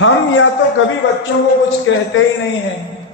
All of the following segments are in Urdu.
ہم یا تو کبھی بچوں کو کچھ کہتے ہی نہیں ہیں،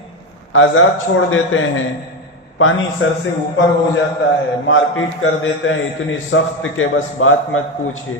آزاد چھوڑ دیتے ہیں، پانی سر سے اوپر ہو جاتا ہے، مار پیٹ کر دیتے ہیں اتنی سخت کہ بس بات مت پوچھے۔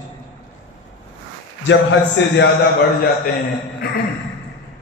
جب حد سے زیادہ بڑھ جاتے ہیں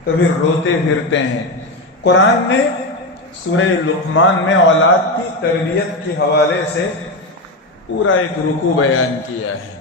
تو پھر روتے پھرتے ہیں۔ قرآن نے سورہ لقمان میں اولاد کی تربیت کے حوالے سے پورا ایک رکوع بیان کیا ہے۔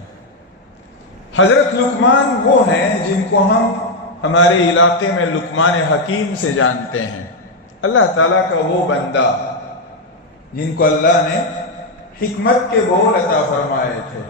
حضرت لقمان وہ ہیں جن کو ہم ہمارے علاقے میں لقمان حکیم سے جانتے ہیں، اللہ تعالیٰ کا وہ بندہ جن کو اللہ نے حکمت کے بول عطا فرمائے تھے،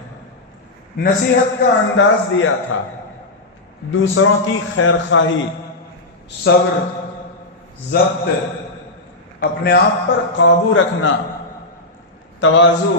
نصیحت کا انداز دیا تھا، دوسروں کی خیر خواہی، صبر، ضبط، اپنے آپ پر قابو رکھنا، تواضع،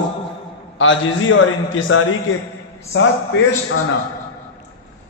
عاجزی اور انکساری کے ساتھ پیش آنا۔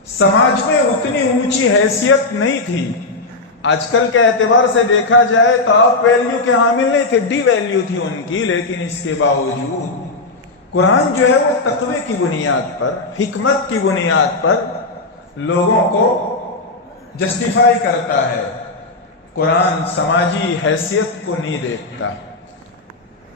سماج میں اتنی اونچی حیثیت نہیں تھی، آج کل کے اعتبار سے دیکھا جائے تو آپ ویلیو کے حامل نہیں تھے، ڈی ویلیو تھی ان کی، لیکن اس کے باوجود قرآن جو ہے وہ تقوی کی بنیاد پر، حکمت کی بنیاد پر لوگوں کو جسٹیفائی کرتا ہے۔ قرآن سماجی حیثیت کو نہیں دیکھتا۔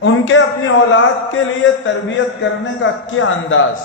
ان کے اپنی اولاد کے لیے تربیت کرنے کا کیا انداز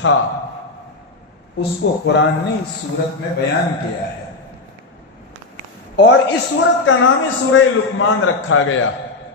تھا، اس کو قرآن نے اس سورت میں بیان کیا ہے، اور اس سورت کا نام ہی سورہ لقمان رکھا گیا۔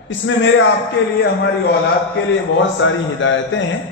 اس میں میرے آپ کے لیے، ہماری اولاد کے لیے بہت ساری ہدایتیں ہیں،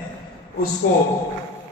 اس کو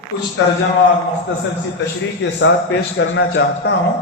کچھ ترجمہ اور مختصر سی تشریح کے ساتھ پیش کرنا چاہتا ہوں۔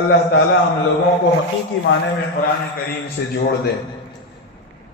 اللہ تعالیٰ ہم لوگوں کو حقیقی معنی میں قرآن کریم سے جوڑ دے۔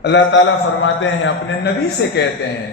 اللہ تعالیٰ فرماتے ہیں، اپنے نبی سے کہتے ہیں،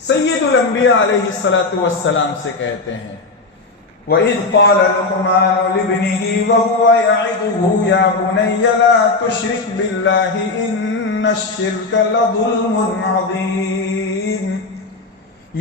سید الانبیاء علیہ السلام سے کہتے ہیں، وَإِذْ قَالَ لُقْمَانُ لِابْنِهِ وَهُوَ يَعِظُهُ يَا بُنَيَّ لَا تُشْرِكْ بِاللَّهِ إِنَّ الشِّرْكَ لَظُلْمٌ عَظِيمٌ۔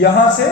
یہاں سے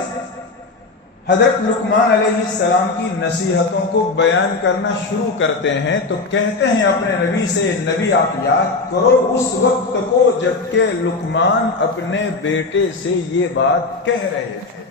حضرت لقمان علیہ السلام کی نصیحتوں کو بیان کرنا شروع کرتے ہیں، تو کہتے ہیں اپنے نبی سے، نبی آپ یاد کرو اس وقت کو جب کہ لقمان اپنے بیٹے سے یہ بات کہہ رہے تھے۔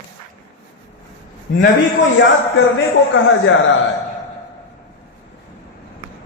نبی کو یاد کرنے کو کہا جا رہا ہے۔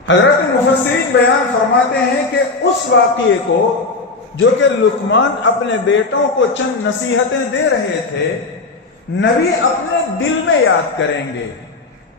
حضرت مفسرین بیان فرماتے ہیں کہ اس واقعے کو جو کہ لقمان اپنے بیٹوں کو چند نصیحتیں دے رہے تھے، نبی اپنے دل میں یاد کریں گے۔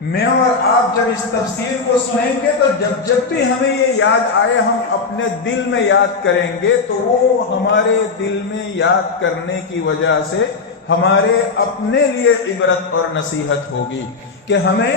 میں اور آپ جب اس تفسیر کو سنیں گے تو جب بھی ہمیں یہ یاد آئے ہم اپنے دل میں یاد کریں گے، تو وہ ہمارے دل میں یاد کرنے کی وجہ سے ہمارے اپنے لیے عبرت اور نصیحت ہوگی کہ ہمیں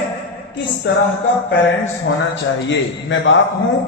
کس طرح کا پیرنٹس ہونا چاہیے۔ میں باپ ہوں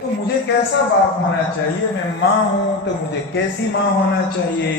تو مجھے کیسا باپ ہونا چاہیے، میں ماں ہوں تو مجھے کیسی ماں ہونا چاہیے،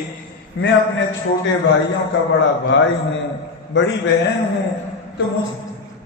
میں اپنے چھوٹے بھائیوں کا بڑا بھائی ہوں، بڑی بہن ہوں تو مجھے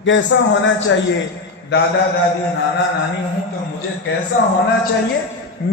کیسا ہونا چاہیے، دادا دادی نانا نانی ہوں تو مجھے کیسا ہونا چاہیے۔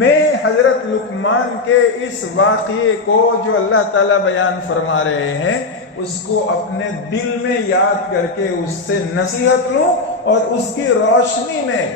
میں حضرت لقمان کے اس واقعے کو جو اللہ تعالیٰ بیان فرما رہے ہیں، اس کو اپنے دل میں یاد کر کے اس سے نصیحت لوں، اور اس کی روشنی میں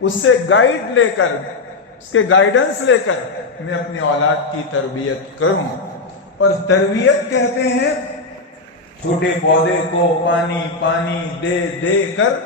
اس سے گائیڈ لے کر، اس کے گائیڈنس لے کر میں اپنی اولاد کی تربیت کروں۔ اور تربیت کہتے ہیں چھوٹے پودے کو پانی دے دے کر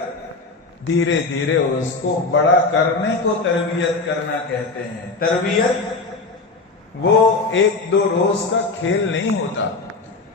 دھیرے دھیرے اس کو بڑا کرنے کو تربیت کرنا کہتے ہیں۔ تربیت وہ ایک دو روز کا کھیل نہیں ہوتا،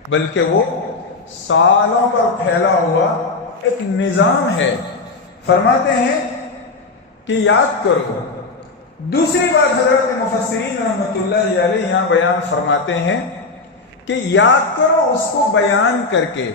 بلکہ وہ سالوں پر پھیلا ہوا ایک نظام ہے۔ فرماتے ہیں کہ یاد کرو۔ دوسری بات حضرت مفسرین رحمۃ اللہ علیہ یہاں بیان فرماتے ہیں کہ یاد کرو اس کو بیان کر کے،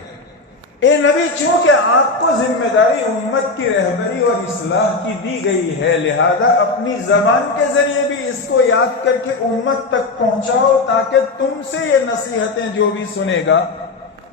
اے نبی چونکہ آپ کو ذمہ داری امت کی رہبری اور اصلاح کی دی گئی ہے، لہذا اپنی زبان کے ذریعے بھی اس کو یاد کر کے امت تک پہنچاؤ، تاکہ تم سے یہ نصیحتیں جو بھی سنے گا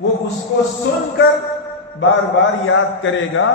وہ اس کو سن کر بار بار یاد کرے گا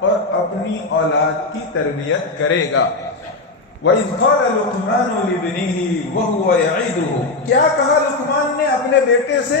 اور اپنی اولاد کی تربیت کرے گا۔ وَإِذْ قَالَ لُقْمَانُ لِابْنِهِ وَهُوَ يَعِظُهُ، کیا کہا لقمان نے اپنے بیٹے سے؟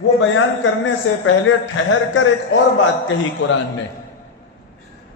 وہ بیان کرنے سے پہلے ٹھہر کر ایک اور بات کہی قرآن نے،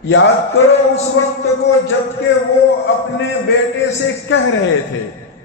یاد کرو اس وقت کو جب کہ وہ اپنے بیٹے سے کہہ رہے تھے۔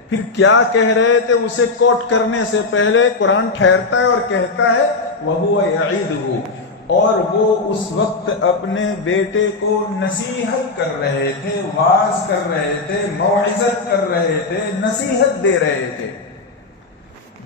پھر کیا کہہ رہے تھے اسے کوٹ کرنے سے پہلے قرآن ٹھہرتا ہے اور کہتا ہے وَهُوَ يَعِظُهُ، اور وہ اس وقت اپنے بیٹے کو نصیحت کر رہے تھے، واعظ کر رہے تھے، موعظت کر رہے تھے، نصیحت دے رہے تھے۔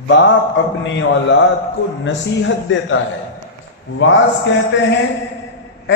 باپ اپنی اولاد کو نصیحت دیتا ہے۔ واعظ کہتے ہیں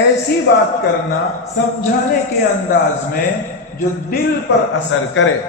ایسی بات کرنا سمجھانے کے انداز میں جو دل پر اثر کرے۔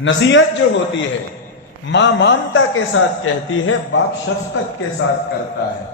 نصیحت جو ہوتی ہے ماں ممتا کے ساتھ کہتی ہے، باپ شفقت کے ساتھ کرتا ہے،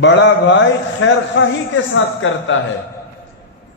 بڑا بھائی خیر خواہی کے ساتھ کرتا ہے،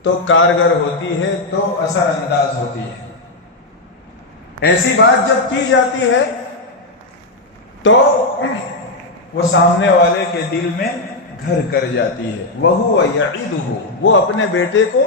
تو کارگر ہوتی ہے، تو اثر انداز ہوتی ہے۔ ایسی بات جب کی جاتی ہے تو وہ سامنے والے کے دل میں گھر کر جاتی ہے۔ وَهُوَ يَعِدُهُ، وہ اپنے بیٹے کو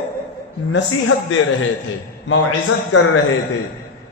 نصیحت دے رہے تھے، موعظت کر رہے تھے۔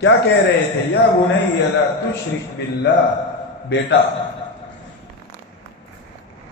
کیا کہہ رہے تھے؟ یا بنی لا تشرک باللہ، بیٹا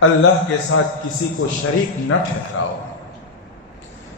اللہ کے ساتھ کسی کو شریک نہ ٹھہراؤ۔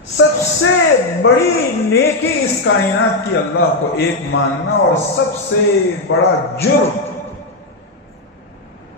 سب سے بڑی نیکی اس کائنات کی اللہ کو ایک ماننا، اور سب سے بڑا جرم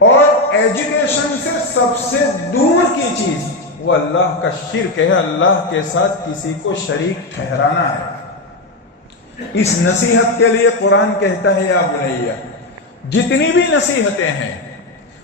اور ایجوکیشن سے سب سے دور کی چیز وہ اللہ کا شرک ہے، اللہ کے ساتھ کسی کو شریک ٹھہرانا ہے۔ اس نصیحت کے لیے قرآن کہتا ہے یا بنیا، جتنی بھی نصیحتیں ہیں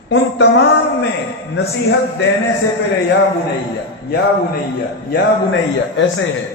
ان تمام میں نصیحت دینے سے پہلے یا بنیا یا بنیا یا بنیا ایسے ہے،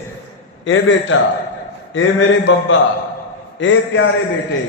اے بیٹا، اے میرے بابا، اے پیارے بیٹے،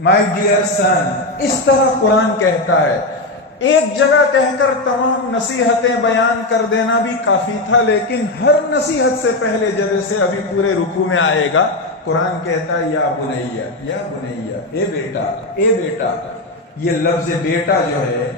مائی ڈیئر سن، اس طرح قرآن کہتا ہے۔ ایک جگہ کہہ کر تمام نصیحتیں بیان کر دینا بھی کافی تھا، لیکن ہر نصیحت سے پہلے جیسے ابھی پورے رکوع میں آئے گا، قرآن کہتا ہے یا بنیا یا بنیا، اے بیٹا، اے بیٹا۔ یہ لفظ بیٹا جو ہے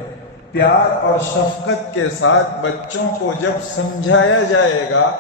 پیار اور شفقت کے ساتھ بچوں کو جب سمجھایا جائے گا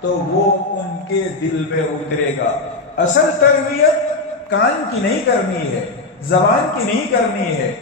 تو وہ ان کے دل میں اترے گا۔ اصل تربیت کان کی نہیں کرنی ہے، زبان کی نہیں کرنی ہے،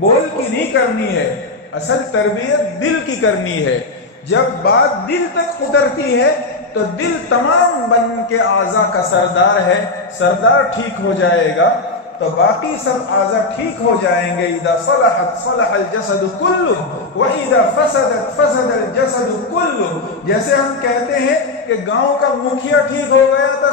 بول کی نہیں کرنی ہے، اصل تربیت دل کی کرنی ہے۔ جب بات دل تک اترتی ہے تو دل تمام بدن کے اعضاء کا سردار ہے، سردار ٹھیک ہو جائے گا تو باقی سب اعضاء ٹھیک ہو جائیں گے۔ اذا صلحت صلح الجسد كله واذا فسدت فسد الجسد كله۔ جیسے ہم کہتے ہیں کہ گاؤں کا مکھیا ٹھیک ہو گیا تو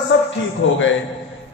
سب ٹھیک ہو گئے،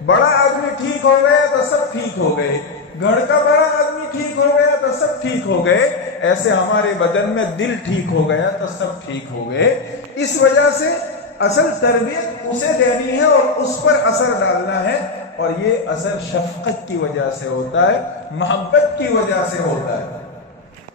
بڑا آدمی ٹھیک ہو گیا تو سب ٹھیک ہو گئے، گھر کا بڑا آدمی ٹھیک ہو گیا تو سب ٹھیک ہو گئے۔ ایسے ہمارے بدن میں دل ٹھیک ہو گیا تو سب ٹھیک ہو گئے۔ اس وجہ سے اصل تربیت اسے دینی ہے اور اس پر اثر ڈالنا ہے، اور یہ اثر شفقت کی وجہ سے ہوتا ہے، محبت کی وجہ سے ہوتا ہے،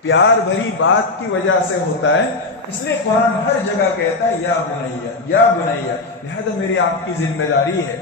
پیار بھری بات کی وجہ سے ہوتا ہے۔ اس لیے قرآن ہر جگہ کہتا ہے یا بنیا یا بنیا۔ لہذا میری آپ کی ذمہ داری ہے،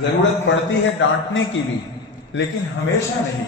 ضرورت پڑتی ہے ڈانٹنے کی بھی، لیکن ہمیشہ نہیں۔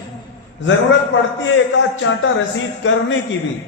ضرورت پڑتی ہے ایک آدھ چانٹا رسید کرنے کی بھی،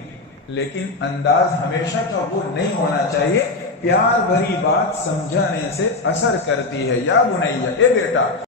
لیکن انداز ہمیشہ کا وہ نہیں ہونا چاہیے۔ پیار بھری بات سمجھانے سے اثر کرتی ہے۔ یا بنیا، اے بیٹا،